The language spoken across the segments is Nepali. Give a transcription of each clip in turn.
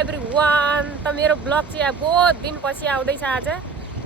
एभ्रीवान। त मेरो ब्लग चाहिँ बहुत दिनपछि आउँदैछ आज।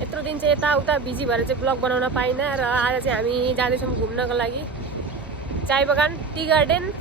यत्रो दिन चाहिँ यताउता बिजी भएर चाहिँ ब्लग बनाउन पाइनँ र आज चाहिँ हामी जाँदैछौँ घुम्नको लागि चाय बगान टी गार्डन।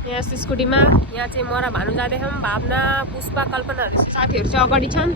यहाँ स्कुटीमा यहाँ चाहिँ म र भानु जाँदैछौँ। भावना पुष्पा कल्पनाहरू साथीहरू चाहिँ अगाडि छन्।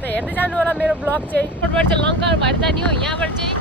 त हेर्दै जानु होला मेरो ब्लग चाहिँ। यहाँबाट चाहिँ लङ्कर भएर जाने हो। यहाँबाट चाहिँ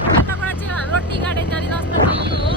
यताबाट चाहिँ हाम्रो टी गार्डन जाने रस्ता चाहिँ यो हो।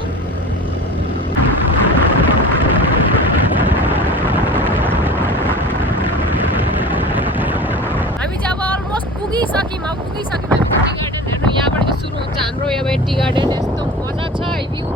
हामी चाहिँ अब अलमोस्ट पुगिसक्यौँ। अब पुगिसक्यौँ हामी चाहिँ टी गार्डन हेर्नु। यहाँबाट चाहिँ सुरु हुन्छ हाम्रो अब टी गार्डन। यस्तो मजा छ है भ्यू।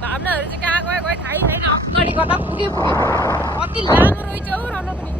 भावनाहरू चाहिँ कहाँ गयो थाहै छैन। अगाडि कता पुगे कति लामो रहेछ हौ रन पनि।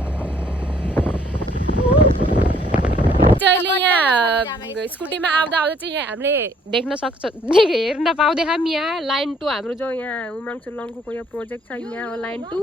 अहिले यहाँ स्कुटीमा आउँदा आउँदा चाहिँ यहाँ हामीले देख्न सक्छ हेर्न पाउँदैछौँ यहाँ लाइन 2 हाम्रो जो यहाँ उमराङ लङ्कुको यो प्रोजेक्ट छ यहाँ हो लाइन 2।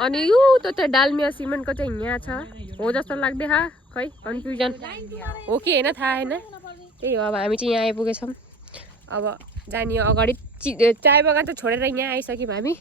अनि यो त्यो डालमिया सिमेन्टको चाहिँ यहाँ छ हो जस्तो लाग्दैछ। खै कन्फ्युजन हो कि होइन थाहा छैन। त्यही हो अब हामी चाहिँ यहाँ आइपुगेछौँ। अब जाने अगाडि चाय बगान त छोडेर यहाँ आइसक्यौँ हामी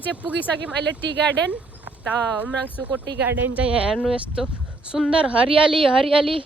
चाहिँ पुगिसक्यौँ अहिले टी गार्डन। त उमराङसुको टी गार्डन चाहिँ यहाँ हेर्नु यस्तो सुन्दर हरियाली हरियाली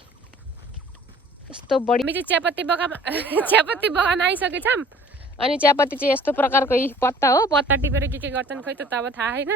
यस्तो बढी। हामी चाहिँ चियापत्ती बगान आइसकेछौँ। अनि चियापत्ती चाहिँ यस्तो प्रकारको पत्ता हो। पत्ता टिपेर के गर्छन् खै त अब थाहा छैन।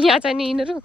यहाँ चाहिँ नि यिनीहरू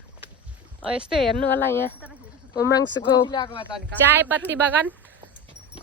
यस्तै हेर्नु होला। यहाँ उमराङसुको चियापत्ती बगान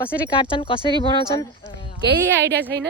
कसरी काट्छन् कसरी बनाउँछन् केही आइडिया छैन।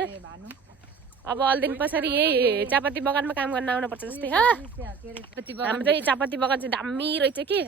अब अलि दिन पछाडि यही चियापत्ती बगानमा काम गर्न आउनुपर्छ जस्तै। हाम्रो चाहिँ चियापत्ती बगान चाहिँ दामी रहेछ कि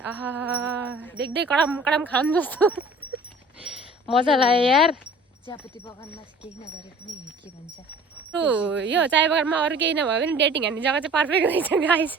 देख्दै कडम कडम खानु जस्तो मजा लाग्यो यार। चियापत्ती बगानमा केही नगरे पनि के भन्छ यो चाय बगानमा अरू केही नभए पनि डेटिङ हान्ने जग्गा चाहिँ पर्फेक्ट रहेछ गाइस।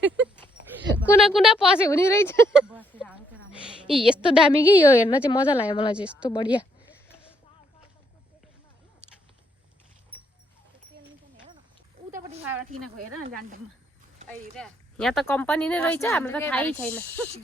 कुना कुना पसे हुने रहेछ। यस्तो दामी कि यो हेर्न चाहिँ मजा लाग्यो मलाई चाहिँ यस्तो बढिया। यहाँ त कम्पनी नै रहेछ हाम्रो त थाहै छैन।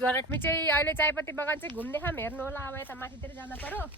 हामी चाहिँ अहिले चियापत्ती बगान चाहिँ घुम्दैछौँ हेर्नु होला। अब यता माथितिर जानु पर्यो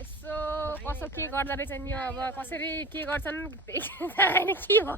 यसो कसो के गर्दो रहेछन् यो अब कसरी के गर्छन् होइन के हो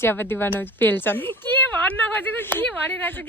चियापत्ती बनाउँछ पेल्छन् के भन्न खोजेको के भनिरहेको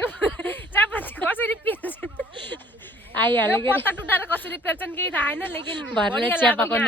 यो चियापत्ती कसरी पेल्छन् आइहाल्यो पत्ता टुटाएर कसरी पेल्छन् केही थाहा छैन। लेकिन भरेर चिया पकाउन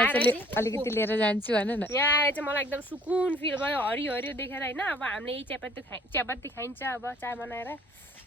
अलिकति लिएर जान्छु भन न। यहाँ आएर चाहिँ मलाई एकदम सुकुन फिल भयो हरियो हरियो देखेर होइन। अब हामीले यही चियापत्ती खाइन्छ अब चाय बनाएर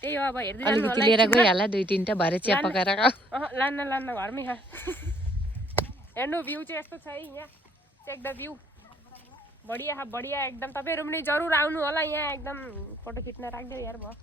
त्यही हो। अब हेर्दै जानु अलिकति लिएर गइहाल्ला 2-3टा भरे चिया पकाएर लान्न घरमै खा। हेर्नु भ्यू चाहिँ यस्तो छ है। यहाँ चेक द भ्यू बढिया बढिया एकदम। तपाईँहरू पनि जरुर आउनु होला यहाँ एकदम फोटो खिच्न राख्दै यार भयो।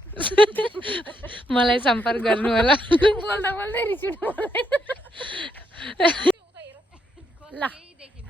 मलाई सम्पर्क गर्नु होला। बोल्दा बोल्दै रिस उठ्नु ल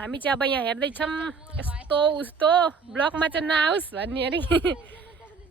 हामी चाहिँ अब यहाँ हेर्दैछौँ यस्तो उस्तो ब्लगमा चाहिँ नआओस् भन्ने अरे।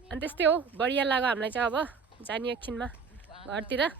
अनि त्यस्तै हो बढिया लाग्यो हामीलाई चाहिँ। अब जाने एकछिनमा घरतिर।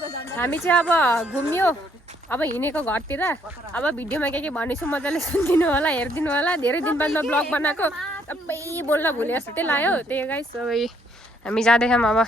हामी चाहिँ अब घुम्यो अब हिँडेको घरतिर। अब भिडियोमा के भनेछु मजाले सुनिदिनु होला हेरिदिनु होला। धेरै दिन बादमा ब्लग बनाएको सबै बोल्न भुले जस्तो चाहिँ लाग्यो। त्यही गाइस सबै हामी जाँदैछौँ अब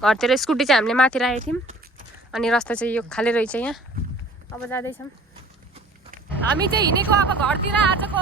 घरतिर। स्कुटी चाहिँ हामीले माथि राखेको थियौँ अनि रस्ता चाहिँ यो खाली रहेछ यहाँ। अब जाँदैछौँ हामी चाहिँ हिँडेको अब घरतिर। आजको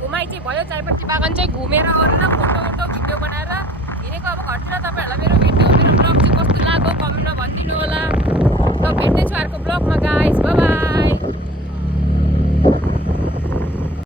घुमाइ चाहिँ भयो चियापत्ती बागान चाहिँ घुमेर गरेर फोटो भिडियो बनाएर हिँडेको अब घरतिर। तपाईँहरूलाई मेरो भिडियो मेरो ब्लग चाहिँ कस्तो लाग्यो कमेन्टमा भनिदिनु होला।